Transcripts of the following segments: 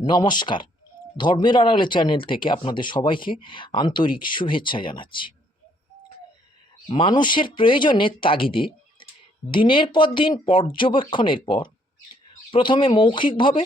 নমস্কার, ধর্মের আড়ালে চ্যানেল থেকে আপনাদের সবাইকে আন্তরিক শুভেচ্ছা জানাচ্ছি। মানুষের প্রয়োজনের তাগিদে দিনের পর দিন পর্যবেক্ষণের পর প্রথমে মৌখিকভাবে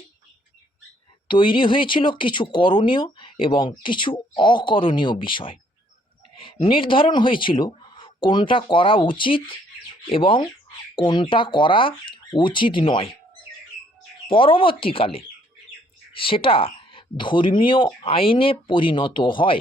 তৈরি হয়েছিল কিছু করণীয় এবং কিছু অকরণীয় বিষয়। নির্ধারণ হয়েছিল কোনটা করা উচিত এবং কোনটা করা উচিত নয়। পরবর্তীকালে সেটা ধর্মীয় আইনে পরিণত হয়,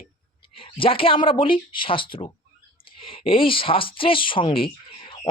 যাকে আমরা বলি শাস্ত্র। এই শাস্ত্রের সঙ্গে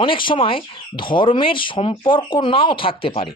অনেক সময় ধর্মের সম্পর্ক নাও থাকতে পারে।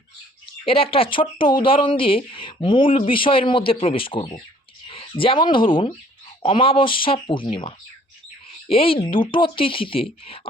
এর একটা ছোট্ট উদাহরণ দিয়ে মূল বিষয়ের মধ্যে প্রবেশ করব। যেমন ধরুন, অমাবস্যা পূর্ণিমা, এই দুটো তিথিতে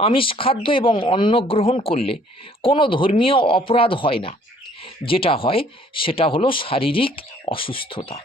আমিষ খাদ্য এবং অন্ন গ্রহণ করলে কোনো ধর্মীয় অপরাধ হয় না। যেটা হয় সেটা হলো শারীরিক অসুস্থতা।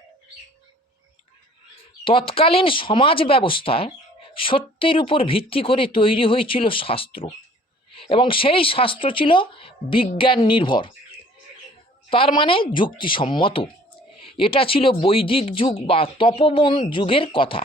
তৎকালীন সমাজ ব্যবস্থায় সত্যের উপর ভিত্তি করে তৈরি হয়েছিল শাস্ত্র, এবং সেই শাস্ত্র ছিল বিজ্ঞান নির্ভর, তার মানে যুক্তিসম্মত। এটা ছিল বৈদিক যুগ বা তপোবন যুগের কথা।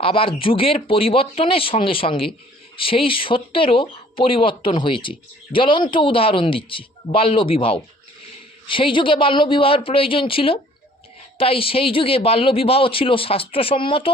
আবার যুগের পরিবর্তনের সঙ্গে সঙ্গে সেই সত্যেরও পরিবর্তন হয়েছে। জ্বলন্ত উদাহরণ দিচ্ছি, বাল্যবিবাহ। সেই যুগে বাল্যবিবাহের প্রয়োজন ছিল, তাই সেই যুগে বাল্যবিবাহ ছিল শাস্ত্রসম্মত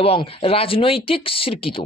এবং রাজনৈতিক স্বীকৃত।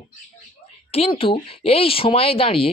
কিন্তু এই সময়ে দাঁড়িয়ে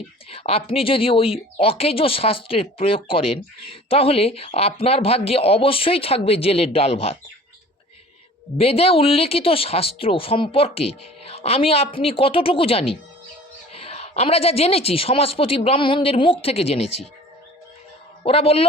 আপনি যদি ওই অকেজ শাস্ত্রের প্রয়োগ করেন, তাহলে আপনার ভাগ্যে অবশ্যই থাকবে জেলের ডাল ভাত। বেদে উল্লেখিত শাস্ত্র সম্পর্কে আপনি কতটুকু জানি? আমরা যা জেনেছি সমাজপতি ব্রাহ্মণদের মুখ থেকে জেনেছি। ওরা বলল,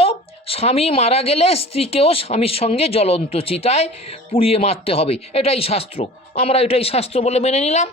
স্বামী মারা গেলে স্ত্রীকেও স্বামীর সঙ্গে জ্বলন্ত চিতায় পুড়িয়ে মারতে হবে, এটাই শাস্ত্র। আমরা এটাই শাস্ত্র বলে মেনে নিলাম।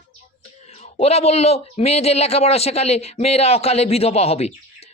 ওরা বলল, মেয়েদের লেখাপড়া শেখালে মেয়েরা অকালে বিধবা হবে,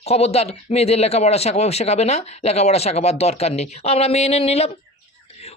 খবরদার মেয়েদের লেখাপড়া শেখাবে না, লেখাপড়া শেখাবার দরকার নেই, আমরা মেনে নিলাম।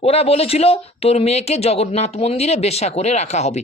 ওরা বলেছিল, তোর মেয়েকে জগন্নাথ মন্দিরে বেশ্যা করে রাখা হবে,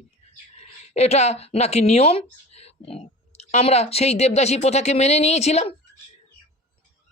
এটা নাকি নিয়ম। আমরা সেই দেবদাসী প্রথাকে মেনে নিয়েছিলাম।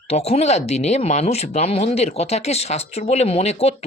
তখনকার দিনে মানুষ ব্রাহ্মণদের কথাকে শাস্ত্র বলে মনে করত,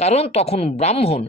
কারণ তখন ব্রাহ্মণ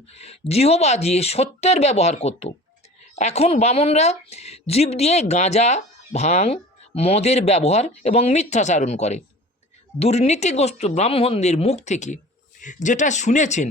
জিহ্বা দিয়ে সত্যের ব্যবহার করত। এখন বামনরা জিভ দিয়ে গাঁজা, ভাং, মদের ব্যবহার এবং মিথ্যাচারণ করে। দুর্নীতিগ্রস্ত ব্রাহ্মণদের মুখ থেকে যেটা শুনেছেন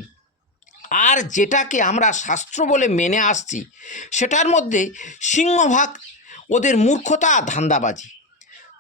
আর যেটাকে আমরা শাস্ত্র বলে মেনে আসছি, সেটার মধ্যে সিংহভাগ ওদের মূর্খতা, ধান্দাবাজি।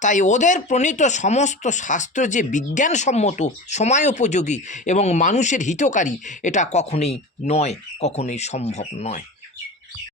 তাই ওদের প্রণীত সমস্ত শাস্ত্র যে বিজ্ঞানসম্মত, সময় উপযোগী এবং মানুষের হিতকারী, এটা কখনোই নয়, কখনোই সম্ভব নয়।